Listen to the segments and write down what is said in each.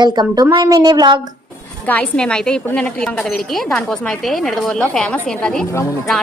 Welcome to my mini vlog. Guys మేమైతే ఇప్పుడు నేను ట్రీట్ కదా వీడికి, దానికోసం అయితే నిడదవోల్లో ఫేమస్ ఏంటది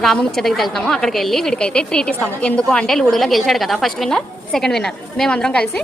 రాము ముచ్చ దగ్గరికి వెళ్తాము. అక్కడికి వెళ్ళి వీడికైతే ట్రీట్ ఇస్తాము. ఎందుకు అంటే లూడోలో గెలిచాడు కదా, ఫస్ట్ విన్నర్ సెకండ్ విన్నర్, మేమందరం కలిసి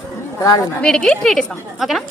వీడికి ట్రీట్ ఇస్తాం. ఓకేనా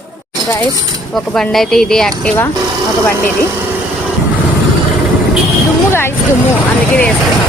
గాయస్? ఒక బండి అయితే ఇది యాక్టివా, ఒక బండి ఇది దుమ్ము గాయస్, దుమ్ము అందుకే వేస్తున్నాం.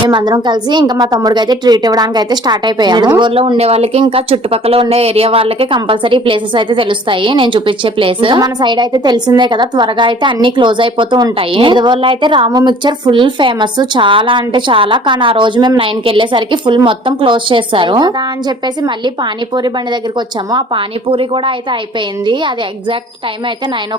మేమందరం కలిసి ఇంకా మా తమ్ముడికి అయితే ట్రీట్ ఇవ్వడానికి అయితే స్టార్ట్ అయిపోయాము. ఊర్లో ఉండే వాళ్ళకి ఇంకా చుట్టుపక్కల ఉండే ఏరియా వాళ్ళకి కంపల్సరీ ప్లేసెస్ అయితే తెలుస్తాయి. నేను చూపించే ప్లేస్ మన సైడ్ అయితే తెలిసిందే కదా, త్వరగా అయితే అన్ని క్లోజ్ అయిపోతూ ఉంటాయి. నిడదవోల్లో అయితే రాము మిక్చర్ ఫుల్ ఫేమస్, చాలా అంటే చాలా. కానీ ఆ రోజు మేము 9 కి వెళ్ళేసరికి ఫుల్ మొత్తం క్లోజ్ చేస్తారు అని చెప్పేసి మళ్ళీ పానీపూరి బండి దగ్గరికి వచ్చాము. ఆ పానీపూరి కూడా అయితే అయిపోయింది. అది ఎగ్జాక్ట్ టైం అయితే 9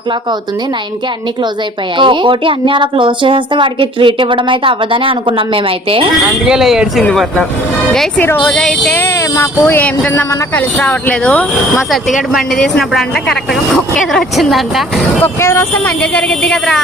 o'clock అవుతుంది. 9 కి అన్ని క్లోజ్ అయిపోయాయి. ఒకటి అన్ని అలా క్లోజ్ చేసేస్తే వాడికి ట్రీట్ ఇవ్వడం అయితే అవ్వదని అనుకున్నాం మేమైతే. అందుకే ఏడ్చింది మొత్తం. గైస్ ఈ రోజు అయితే మాకు ఏం తిందామన్నా కలిసి రావట్లేదు. మా సత్తిగడ్డ బండి తీసినప్పుడు అంటే కరెక్ట్ గా కుక్క ఎదురు వచ్చిందంట. కుక్క ఎదురు వస్తే మంచిగా జరిగిద్ది కదరా,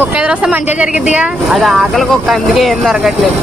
కుక్క ఎదురు వస్తే మంచిగా జరిగిద్దిగా. అది ఆకలి కుక్క, అందుకే ఏం దొరకట్లేదు.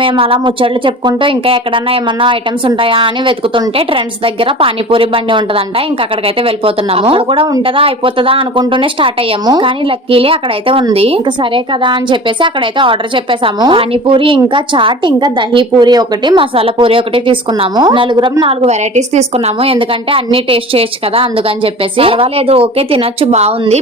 మేము అలా ముచ్చట్లు చెప్పుకుంటూ ఇంకా ఎక్కడన్నా ఏమన్నా ఐటమ్స్ ఉంటాయా అని వెతుకుతుంటే ట్రెండ్స్ దగ్గర పానీపూరి బండి ఉంటదంట. ఇంకా అక్కడికైతే వెళ్ళిపోతున్నాము. అక్కడ కూడా ఉంటదా అయిపోతుందా అనుకుంటూనే స్టార్ట్ అయ్యాము. కానీ లక్కీలీ అక్కడైతే ఉంది. ఇంకా సరే కదా అని చెప్పేసి అక్కడైతే ఆర్డర్ చెప్పేసాము. పానీపూరి ఇంకా చాట్ ఇంకా దహీ పూరి ఒకటి, మసాలా పూరి ఒకటి తీసుకున్నాము. నలుగురం 4 వెరైటీస్ తీసుకున్నాము. ఎందుకంటే అన్ని టేస్ట్ చేయొచ్చు కదా, అందుకని చెప్పేసి. పర్వాలేదు, ఓకే తినొచ్చు, బాగుంది,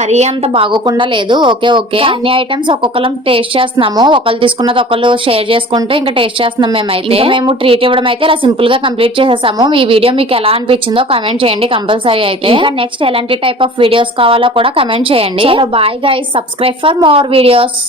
మరీ అంత బాగోకుండా లేదు, ఓకే ఓకే. అన్ని ఐటమ్స్ ఒక్కొక్కరం టేస్ట్ చేస్తున్నాము. ఒకళ్ళు తీసుకున్నది ఒకళ్ళు షేర్ చేసుకుంటూ ఇంకా టేస్ట్ చేస్తున్నాం. మేమైతే మేము ట్రీట్ ఇవ్వడం అయితే ఇలా సింపుల్ గా కంప్లీట్ చేసేసాము. ఈ వీడియో మీకు ఎలా అనిపించిందో కమెంట్ చేయండి కంపల్సరీ. అయితే ఇంకా నెక్స్ట్ ఎలాంటి టైప్ ఆఫ్ వీడియోస్ కావాలో కూడా కమెంట్ చేయండి. Bye guys, subscribe for more videos.